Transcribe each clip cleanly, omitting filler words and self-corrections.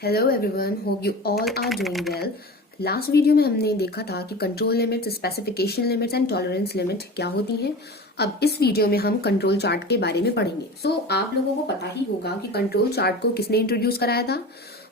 Hello everyone, hope you all are doing well. Last video में हमने देखा था कि control limits, specification limits and tolerance limit क्या होती हैं। अब इस वीडियो में हम कंट्रोल चार्ट के बारे में पढ़ेंगे। सो आप लोगों को पता ही होगा कि कंट्रोल चार्ट को किसने इंट्रोड्यूस कराया था।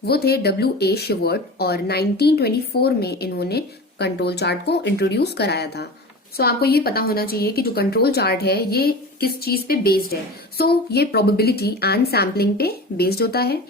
वो थे W.A. शिवर्ट और 1924 में इन्होंने कंट्रोल चार्ट को इंट्रोड्यूस कराया था। सो आपको ये पता होना चाहिए कि जो कंट्रोल चार्ट है ये किस चीज पे बेस्ड है। सो ये प्रोबेबिलिटी एंड सैम्पलिंग पे बेस्ड होता है।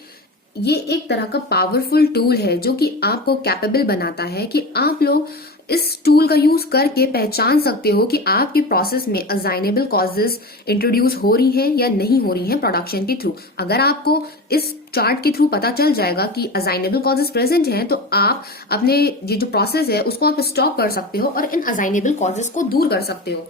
ये एक तरह का पावरफुल टूल है जो कि आपको कैपेबल बनाता है कि आप लोग इस टूल का यूज करके पहचान सकते हो कि आपके प्रोसेस में असाइनेबल कॉजेस इंट्रोड्यूस हो रही हैं या नहीं हो रही हैं प्रोडक्शन के थ्रू। अगर आपको इस चार्ट के थ्रू पता चल जाएगा कि असाइनेबल कॉजेस प्रेजेंट हैं तो आप अपने ये जो प्रोसेस है उसको आप स्टॉप कर सकते हो और इन असाइनेबल कॉजेस को दूर कर सकते हो।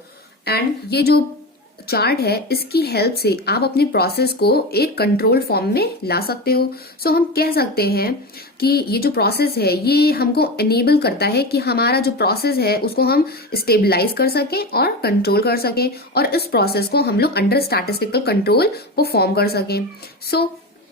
एंड ये जो चार्ट है इसकी हेल्प से आप अपने प्रोसेस को एक कंट्रोल फॉर्म में ला सकते हो। सो हम कह सकते हैं कि ये जो प्रोसेस है ये हमको एनेबल करता है कि हमारा जो प्रोसेस है उसको हम स्टेबलाइज कर सकें और कंट्रोल कर सकें और इस प्रोसेस को हम लोग अंडर स्टैटिस्टिकल कंट्रोल परफॉर्म कर सकें। सो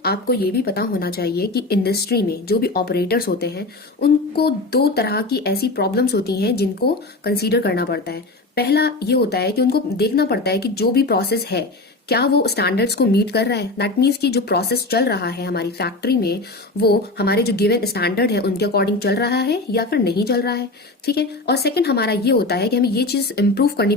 आपको ये भी पता होना चाहिए कि इंडस्ट्री में जो भी ऑपरेटर्स होते हैं उनको दो तरह की ऐसी प्रॉब्लम्स होती हैं जिनको कंसीडर करना पड़ता है। पहला ये होता है कि उनको देखना पड़ता है कि जो भी प्रोसेस है क्या वो स्टैंडर्ड्स को मीट कर रहा है। दैट मीन्स कि जो प्रोसेस चल रहा है हमारी फैक्ट्री में वो हमारे जो गिवन स्टैंडर्ड है उनके अकॉर्डिंग चल रहा है या फिर नहीं चल रहा है। ठीक है। और सेकंड हमारा ये होता है कि हमें ये चीज इंप्रूव करनी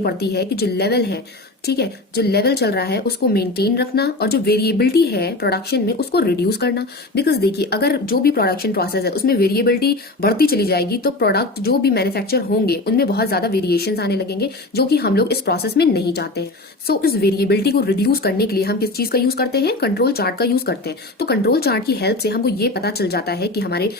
पड़ती है कि जो लेवल है, ठीक है, जो लेवल चल रहा है उसको मेंटेन रखना और जो वेरिएबिलिटी है प्रोडक्शन में उसको रिड्यूस करना। बिकॉज देखिए अगर जो भी प्रोडक्शन प्रोसेस है उसमें वेरिएबिलिटी बढ़ती चली जाएगी तो प्रोडक्ट जो भी मैन्युफैक्चर होंगे उनमें बहुत ज्यादा वेरिएशन आने लगेंगे जो कि हम लोग इस प्रोसेस में नहीं चाहते हैं। सो इस वेरिएबिलिटी को रिड्यूस करने के लिए हम किस चीज का यूज करते हैं? कंट्रोल चार्ट का यूज करते हैं। तो कंट्रोल चार्ट की हेल्प से हमको ये पता चल जाता है कि हमारे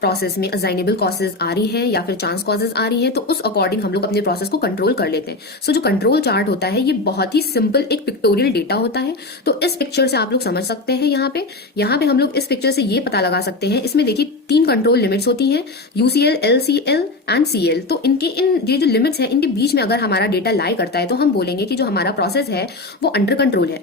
प्रोसेस में असाइनेबल कॉजेज आ रही हैं या फिर चांस कॉजेज आ रही हैं, तो उस अकॉर्डिंग हम लोग अपने प्रोसेस को कंट्रोल कर लेते हैं। सो जो कंट्रोल चार्ट होता है ये बहुत ही सिंपल एक पिक्टोरियल डेटा होता है। तो इस पिक्चर से आप लोग समझ सकते हैं यहाँ पे हम लोग इस पिक्चर से ये पता लगा सकते हैं। इसमें देखिए 3 कंट्रोल लिमिट्स होती हैं, UCL, LCL एंड CL। तो इनके ये जो लिमिट्स हैं इनके बीच में अगर हमारा डेटा लाई करता है तो हम बोलेंगे कि जो हमारा प्रोसेस है वो अंडर कंट्रोल है।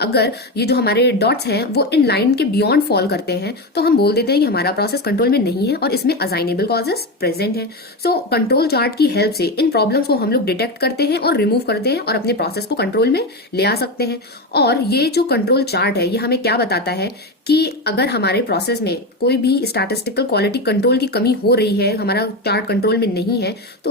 अगर ये जो हमारे डॉट्स हैं वो इन लाइन के बियॉन्ड फॉल करते हैं तो हम बोल देते हैं कि हमारा प्रोसेस कंट्रोल में नहीं है और इसमें असाइनेबल कॉजेस प्रेजेंट है। सो कंट्रोल चार्ट की हेल्प से इन प्रॉब्लम्स को हम लोग डिटेक्ट करते हैं और रिमूव करते हैं और अपने प्रोसेस को कंट्रोल में ले आ सकते हैं। और ये जो कंट्रोल चार्ट है ये हमें क्या बताता है कि अगर हमारे प्रोसेस में कोई भी स्टैटिस्टिकल क्वालिटी कंट्रोल की कमी हो रही है, हमारा चार्ट कंट्रोल में नहीं है, तो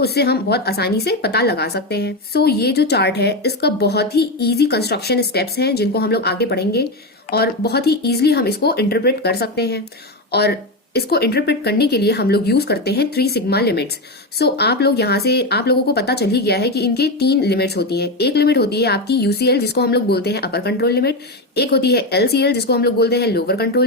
उससे हम बहुत आसानी से पता लगा सकते हैं। सो ये जो चार्ट है इसका बहुत ही इजी कंस्ट्रक्शन स्टेप्स हैं जिनको हम लोग आगे पढ़ेंगे और बहुत ही इजीली हम इसको इंटरप्रेट कर सकते हैं। और इसको इंटरप्रेट करने के लिए हम लोग यूज करते हैं 3 सिग्मा लिमिट्स। सो आप लोग यहाँ से आप लोगों को पता चल ही गया है कि इनके 3 लिमिट्स होती हैं। एक लिमिट होती है आपकी UCL जिसको हम लोग बोलते हैं अपर कंट्रोल लिमिट, एक होती है LCL जिसको हम लोग बोलते हैं लोअर कंट्रोल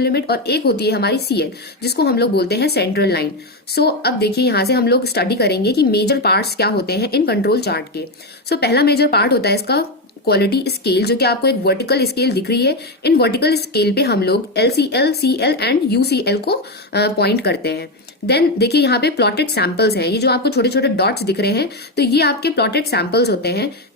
लिमिट और एक होती है हमारी CL जिसको हम लोग बोलते हैं सेंट्रल लाइन। सो अब देखिए यहाँ से हम लोग स्टडी करेंगे कि मेजर पार्ट्स क्या होते हैं इन कंट्रोल चार्ट के। सो पहला मेजर पार्ट होता है इसका क्वालिटी स्केल, जो कि आपको एक वर्टिकल स्केल दिख रही है। इन वर्टिकल स्केल पे हम लोग LCL, CL एंड UCL को पॉइंट करते हैं। देन देखिए यहाँ पे प्लॉटेड सैंपल्स हैं, ये जो आपको छोटे छोटे डॉट्स दिख रहे हैं तो ये आपके प्लॉटेड सैंपल्स होते हैं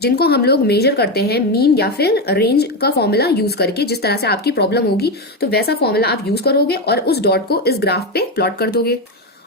जिनको हम लोग मेजर करते हैं मीन या फिर रेंज का फॉर्मूला यूज करके। जिस तरह से आपकी प्रॉब्लम होगी तो वैसा फॉर्मूला आप यूज करोगे और उस डॉट को इस ग्राफ पे प्लॉट कर दोगे।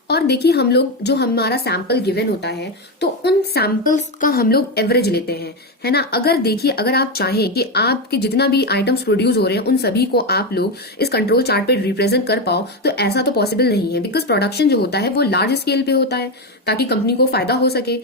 और देखिए हम लोग जो हमारा सैंपल गिवन होता है तो उन सैंपल्स का हम लोग एवरेज लेते हैं, है ना। अगर देखिए अगर आप चाहें कि आपके जितना भी आइटम्स प्रोड्यूस हो रहे हैं उन सभी को आप लोग इस कंट्रोल चार्ट पे रिप्रेजेंट कर पाओ तो ऐसा तो पॉसिबल नहीं है। बिकॉज प्रोडक्शन जो होता है वो लार्ज स्केल पे होता है ताकि कंपनी को फायदा हो सके।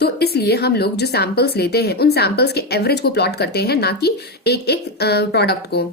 तो इसलिए हम लोग जो सैंपल्स लेते हैं उन सैंपल्स के एवरेज को प्लॉट करते हैं, ना कि एक एक प्रोडक्ट को।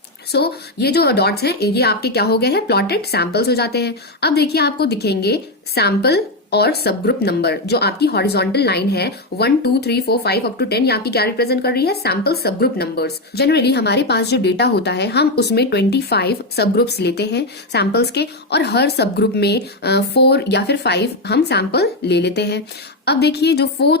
सो ये जो डॉट्स हैं ये आपके क्या हो गए हैं? प्लॉटेड सैंपल्स हो जाते हैं। अब देखिए आपको दिखेंगे सैंपल और सब ग्रुप नंबर। जो आपकी हॉरिजॉन्टल लाइन है 1 2 3 4 5 अप टू 10 ये आपकी क्या रिप्रेजेंट कर रही है? सैंपल सब ग्रुप नंबर्स। जनरली हमारे पास जो डेटा होता है हम उसमें 25 सब ग्रुप्स लेते हैं सैंपल्स के और हर सब ग्रुप में 4 या फिर 5 हम सैंपल ले लेते हैं। अब देखिए जो फोर्थ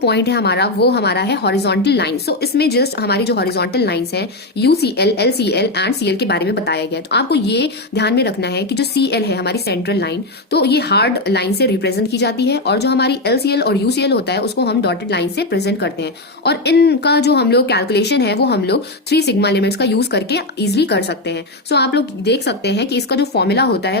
पॉइंट है हमारा, वो हमारा है हॉरिजॉन्टल लाइन। सो इसमें जस्ट हमारी जो हॉरिजॉन्टल लाइंस हैं यूसीएल, एलसीएल एंड सीएल के बारे में बताया गया है। तो आपको ये ध्यान में रखना है कि जो सीएल है हमारी सेंट्रल लाइन, तो ये हार्ड लाइन से रिप्रेजेंट की जाती है, और जो हमारी एलसीएल और यूसीएल होता है उसको हम डॉटेड लाइन से प्रेजेंट करते हैं। और इनका जो हम लोग कैलकुलेशन है वो हम लोग 3 सिग्मा लिमिट्स का यूज करके इजिली कर सकते हैं। सो आप लोग देख सकते हैं कि इसका जो फॉर्मूला होता है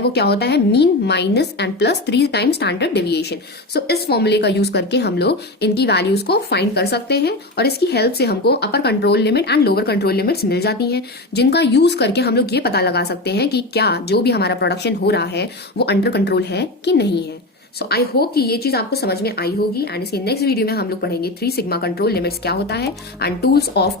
वो क्या होता है, mean minus and plus 3 times standard deviation. So इस फॉर्मूले का यूज करके हम लोग इनकी वैल्यूज को फाइंड कर सकते हैं, और इसकी हेल्प से हमको upper control limit and lower control limits मिल जाती हैं, जिनका यूज करके हम लोग ये पता लगा सकते हैं कि क्या जो भी हमारा प्रोडक्शन हो रहा है वो अंडर कंट्रोल है कि नहीं है। सो आई होप कि ये चीज आपको समझ में आई होगी, एंड इसके नेक्स्ट वीडियो में हम लोग पढ़ेंगे 3 सिग्मा कंट्रोल लिमिट्स क्या होता है and tools of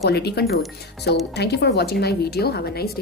quality control. So thank you for watching my video. Have a nice day.